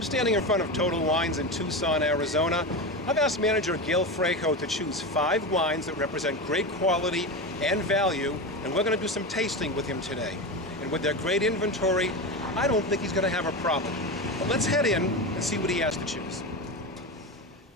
I'm standing in front of Total Wines in Tucson, Arizona. I've asked manager Gil Frejo to choose 5 wines that represent great quality and value, and we're going to do some tasting with him today. And with their great inventory, I don't think he's going to have a problem. But let's head in and see what he has to choose.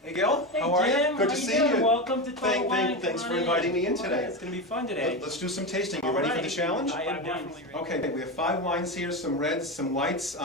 Hey Gil, hey, how are Jim, you? Good to see you. Welcome to Total Wine. Thanks for inviting me in today. It's going to be fun today. Let's do some tasting. You ready for the challenge? I am definitely ready. Okay, we have 5 wines here, some reds, some whites.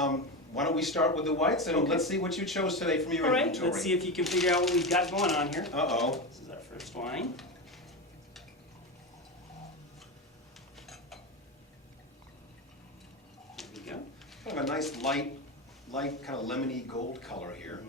Why don't we start with the whites, and let's see what you chose today from your inventory. All right, let's see if you can figure out what we've got going on here. Uh-oh. This is our first wine. There we go. Kind of a nice light kind of lemony gold color here.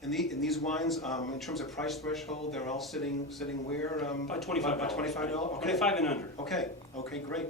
And these wines, in terms of price threshold, they're all sitting where? About $25. About $25? Okay. 25 and under. Okay, great.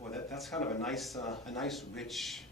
Boy, that's kind of a nice rich,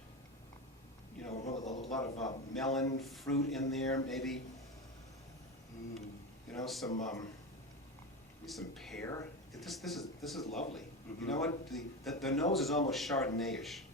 you know, a lot of melon fruit in there, maybe. You know, some pear. This is lovely. You know what? The nose is almost Chardonnay-ish.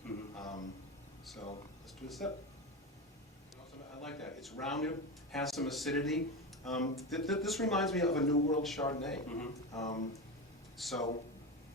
So let's do a sip. I like that. It's rounded, has some acidity. This reminds me of a New World Chardonnay. So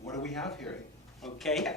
what do we have here? Okay,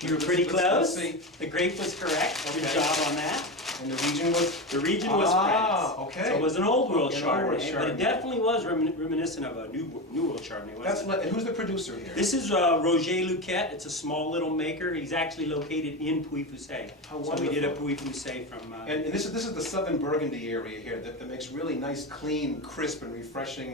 you were pretty close. Let's see. The grape was correct. Good job on that. And the region was? The region was France. Okay. So it was an Old World Chardonnay, but it Chardonnay. definitely was reminiscent of a New World Chardonnay. And who's the producer here? This is Roger Luquette. It's a small little maker. He's actually located in Puy-Foussay. How so we did a Puy-Foussay from... and this is the southern Burgundy area here that makes really nice, clean, crisp, and refreshing,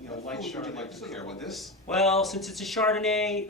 you know, light Chardonnay. Would you like to pair with this? Well, since it's a Chardonnay,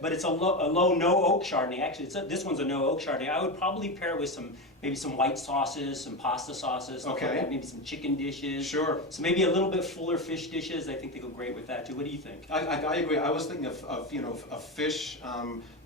but it's a low no-oak Chardonnay. Actually, this one's a no-oak Chardonnay. I would probably pair it with maybe some white sauces, some pasta sauces, stuff like that, maybe some chicken dishes. Sure. So maybe a little bit fuller fish dishes. I think they go great with that too. What do you think? I agree. I was thinking of you know, of fish,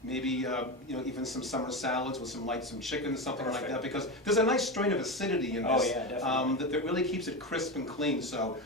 maybe you know, even some summer salads with some chicken, something like that, because there's a nice strain of acidity in this. Oh yeah, definitely. That really keeps it crisp and clean. So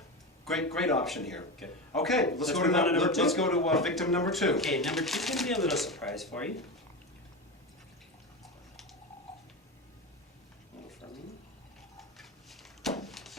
great option here. Okay. Let's go to victim number 2. Okay, number 2 is going to be a little surprise for you.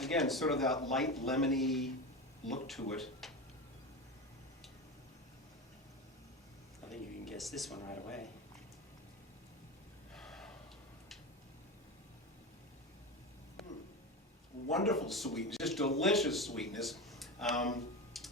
Again, sort of that light lemony look to it. I think you can guess this one right away. Wonderful sweetness, just delicious sweetness.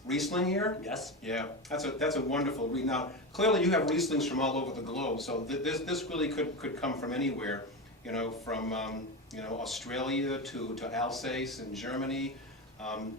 Riesling here? Yes. Yeah, that's a wonderful Riesling. Now, clearly you have Rieslings from all over the globe, so this really could come from anywhere. You know, from you know, Australia to Alsace and Germany.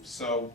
So.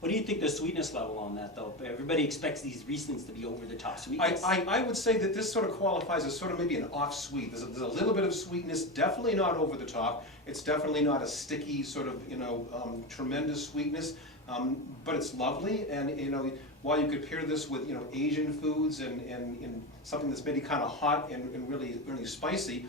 What do you think the sweetness level on that, though? Everybody expects these Rieslings to be over the top sweetness. I would say that this sort of qualifies as sort of maybe an off sweet. There's a little bit of sweetness, definitely not over the top. It's definitely not a sticky sort of, you know, tremendous sweetness. But it's lovely, and you know, while you could pair this with, you know, Asian foods and something that's maybe kind of hot and really spicy.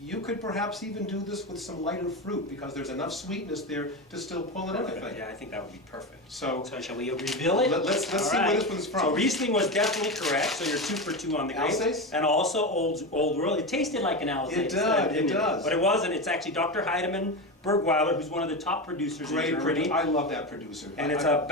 You could perhaps even do this with some lighter fruit, because there's enough sweetness there to still pull it in, I think. Yeah, I think that would be perfect. So shall we reveal it? Let's see where this one's from. So Riesling was definitely correct, so you're 2 for 2 on the grape. Alsace? And also Old World. It tasted like an Alsace. It does. But it wasn't. It's actually Dr. Heidemann Bergweiler, who's one of the top producers in Germany. I love that producer. And it's a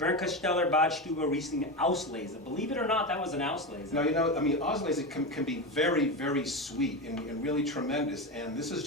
Bernkasteller Badstube Riesling Auslese. Believe it or not, that was an Auslese. No, you know, I mean, Auslese can be very, very sweet and really tremendous. And this is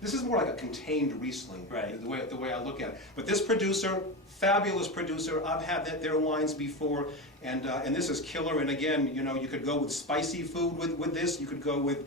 this is more like a contained Riesling, right? The way I look at it. But this producer, fabulous producer. I've had their wines before, and this is killer. And again, you know, you could go with spicy food with this. You could go with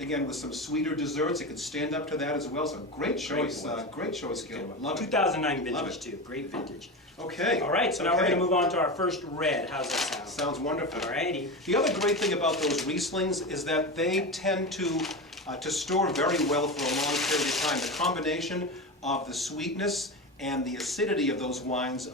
again, with some sweeter desserts. It could stand up to that as well. So great choice, great choice, Gil. Love it. 2009 vintage too. Great vintage. Okay. All right, so now we're going to move on to our first red. How's that sound? Sounds wonderful. All righty. The other great thing about those Rieslings is that they tend to store very well for a long period of time. The combination of the sweetness and the acidity of those wines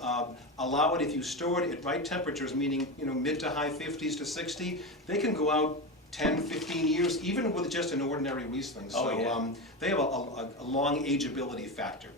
allow it, if you store it at right temperatures, meaning, you know, mid to high 50s to 60, they can go out 10, 15 years, even with just an ordinary Riesling. So they have a long ageability factor.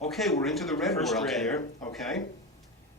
Okay, we're into the red world here. Okay,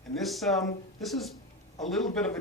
and this is a little bit of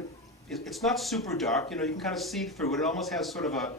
it's not super dark, you know, you can kind of see through it. It almost has sort of a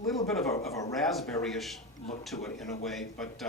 little bit of a raspberry-ish look to it in a way, but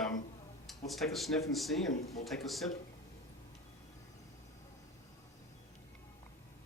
let's take a sniff and see, and we'll take a sip.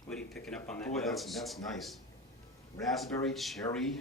What are you picking up on that Boy, nose? that's nice. Raspberry, cherry,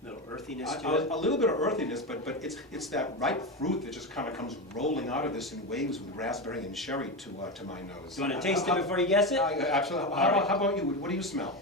Little earthiness to it. a little bit of earthiness, but it's that ripe fruit that just kind of comes rolling out of this in waves with raspberry and cherry to my nose. You want to taste it before you guess it? Absolutely. How about you? What do you smell?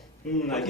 I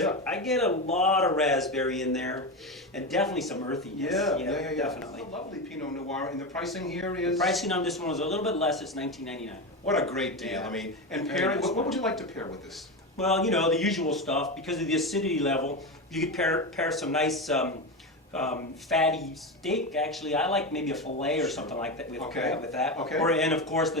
get a lot of raspberry in there, and definitely some earthiness. Yeah. Definitely. It's a lovely Pinot Noir, and the pricing here is? The pricing on this one was a little bit less. It's $19.99. What a great deal. Yeah. I mean, and Very pair it. nice What one. would you like to pair with this? Well, you know, the usual stuff. Because of the acidity level, you could pair some nice fatty steak. Actually, I like maybe a fillet or something like that with that. Okay. And of course the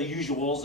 usuals,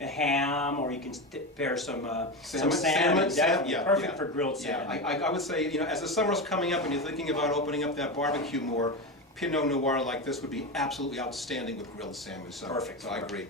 a ham, or you can pair some salmon. Definitely perfect for grilled salmon. I would say, you know, as the summer's coming up and you're thinking about opening up that barbecue more, Pinot Noir like this would be absolutely outstanding with grilled salmon. So, Perfect. So I agree.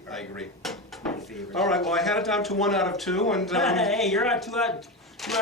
My favorite. All right. Well, I had it down to 1 out of 2, and Hey, you're on 2 out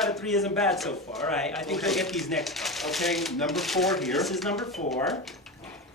of 3 isn't bad so far. All right, I think Okay. we'll get these next couple. okay, number 4 here. This is number 4.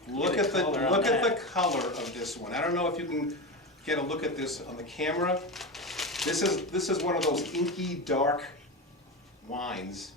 Look Get at a the color on that. color of this one. I don't know if you can get a look at this on the camera. This is one of those inky dark wines,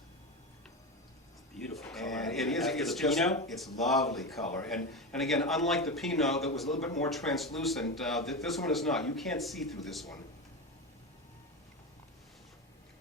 Beautiful color. and it is After it's the just Pinot. it's lovely color. And again, unlike the Pinot that was a little bit more translucent, this one is not. You can't see through this one.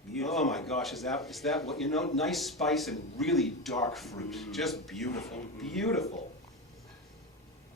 Beautiful. Oh my gosh, is that what you know? Nice spice and really dark fruit. Just beautiful, beautiful.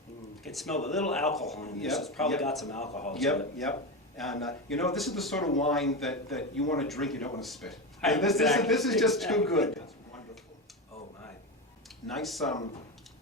You can smell the little alcohol in this. Yep, It's probably yep. got some alcohol to Yep, it. yep. And you know, this is the sort of wine that you want to drink, you don't want to spit. Right, This is just exactly. too good. That's wonderful. Oh my. Nice,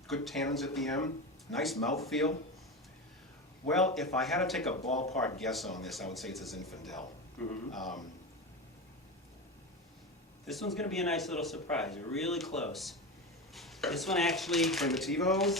good tannins at the end. Nice mouthfeel. Well, if I had to take a ballpark guess on this, I would say it's a Zinfandel. This one's going to be a nice little surprise. You're really close. This one actually Primitivo. is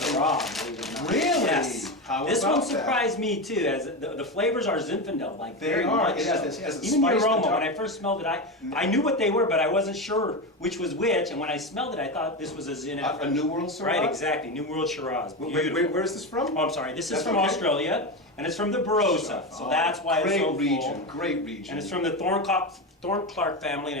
Syrah, believe it or not. Really? Yes. How This about one that? surprised me too, as the flavors are Zinfandel, like They very are. much It has so. this- it has the Even the spice, the aroma, dark- when I first smelled it, I knew what they were, but I wasn't sure which was which, and when I smelled it, I thought this was a Zin. A New World Syrah? Right, exactly. New World Shiraz. Where is this from? Oh, I'm sorry. This is That's from okay. Australia, and it's from the Barossa, so that's why it's so Great region, full. great region. And it's from the Thorn-Clark family, and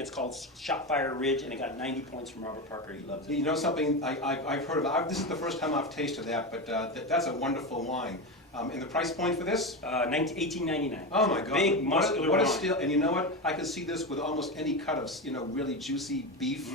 it's called Shotfire Ridge, and it got 90 points from Robert Parker. He loves it. You know something, I've heard of, this is the first time I've tasted that, but that's a wonderful wine. And the price point for this? 1899. Oh my God. Big, muscular what a wine. steal. And you know what? I could see this with almost any cut of, you know, really juicy beef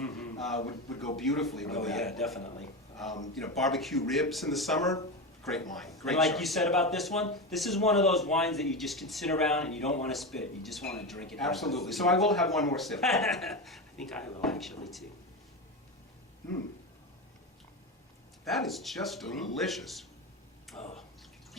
would go beautifully with Oh that. yeah, definitely. You know, barbecue ribs in the summer, great wine, great And like choice. you said about this one, this is one of those wines that you just can sit around and you don't want to spit. You just want to drink it. Absolutely. So I will have one more sip. I think I will actually too. That is just delicious. Oh.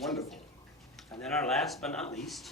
Wonderful. And then our last but not least.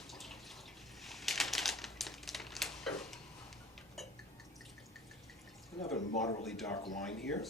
Another moderately dark wine here.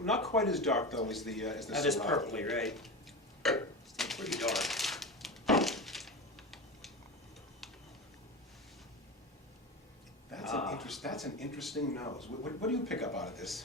Not quite as dark though as the That is Syrah. purpley, right? Still pretty dark. That's an interesting nose. What do you pick up out of this?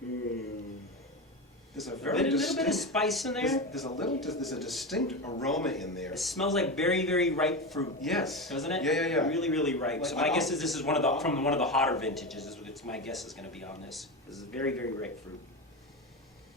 There's a very Little bit distinct. of spice in there. There's a distinct aroma in there. It smells like very, very ripe fruit. Yes. Doesn't it? Yeah. Really, really ripe. So Like- my guess is this is one of the hotter vintages. It's my guess is going to be on this. This is very, very ripe fruit.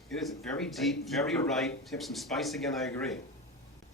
It is very deep, very ripe. Have some spice again. I agree.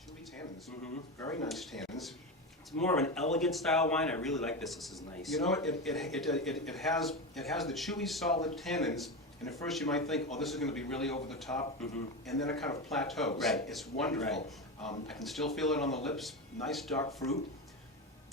Chewy tannins. Very nice tannins. It's more of an elegant style wine. I really like this. This is nice. You know, it has the chewy, solid tannins. And at first you might think, oh, this is going to be really over the top, and then it kind of plateaus. Right. It's wonderful. I can still feel it on the lips. Nice dark fruit.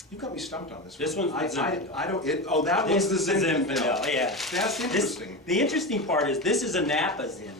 You got me stumped on this. This one. one's the Zinfandel. I don't. Oh, that one's the Zinfandel. Yeah. That's interesting. The interesting part is this is a Napa Zin.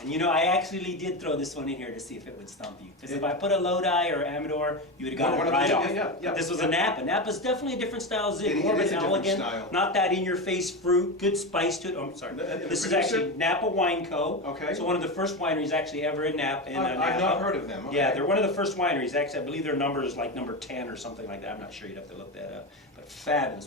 And you know, I actually did throw this one in here to see if it would stump you. Because if I put a Lodi or Amador, you would have got it right off. Yeah. This was a Napa. Napa's definitely a different style Zin. More of is an a different elegant, style. not that in-your-face fruit, good spice to it. Oh, I'm sorry. This is actually Napa Wine Co. Okay. So one of the first wineries actually ever in Napa. I've not heard of them. Okay. Yeah, they're one of the first wineries. Actually, I believe their number is like number 10 or something like that. I'm not sure. You'd have to look that up. But fabulous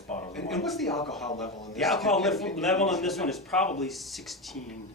bottles of wine. And what's the alcohol level in this? The alcohol level on this one is probably 16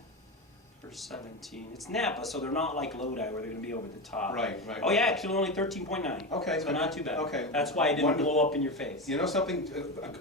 or 17. It's Napa, so they're not like Lodi where they're going to be over the top. Right. Oh yeah, actually only 13.9. Okay. So not too bad. Okay. That's why it didn't blow up in your face. You know something?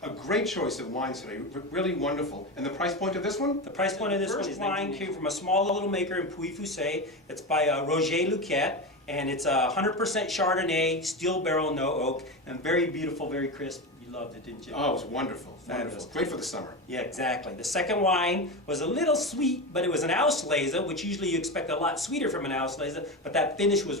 A great choice of wines today. Really wonderful. And the price point of this one? The price point of this one is wine came from a small little maker in Puy-Foussay. It's by Roger Luquette. And it's 100% Chardonnay, steel barrel, no oak, and very beautiful, very crisp. You loved it, didn't you? Oh, it was wonderful. Fabulous. Wonderful. Great for the summer. Yeah, exactly. The second wine was a little sweet, but it was an Auslese, which usually you expect a lot sweeter from an Auslese, but that finish was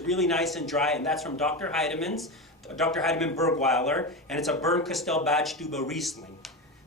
really nice and dry, and that's from Dr. Heidemann Bergweiler, and it's a Bernkastel Badstube Riesling.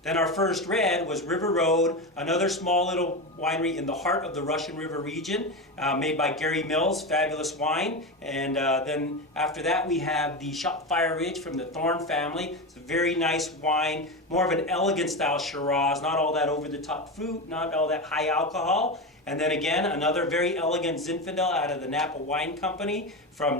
Then our first red was River Road, another small little winery in the heart of the Russian River region, made by Gary Mills, fabulous wine. And then after that we have the Shopfire Ridge from the Thorn family. It's a very nice wine, more of an elegant style Shiraz, not all that over-the-top fruit, not all that high alcohol. And then again, another very elegant Zinfandel out of the Napa Wine Company from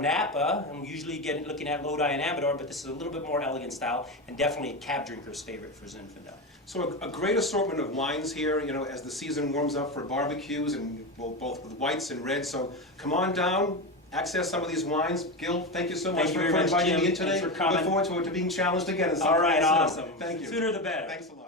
Napa. And we usually get looking at Lodi and Amador, but this is a little bit more elegant style and definitely a cab drinker's favorite for Zinfandel. So a great assortment of wines here, you know, as the season warms up for barbecues and both with whites and reds. So come on down, access some of these wines. Gil, thank you so much for inviting me in today. Thanks for coming. Look forward to being challenged again. All right, awesome. Thank you. Sooner the better. Thanks a lot.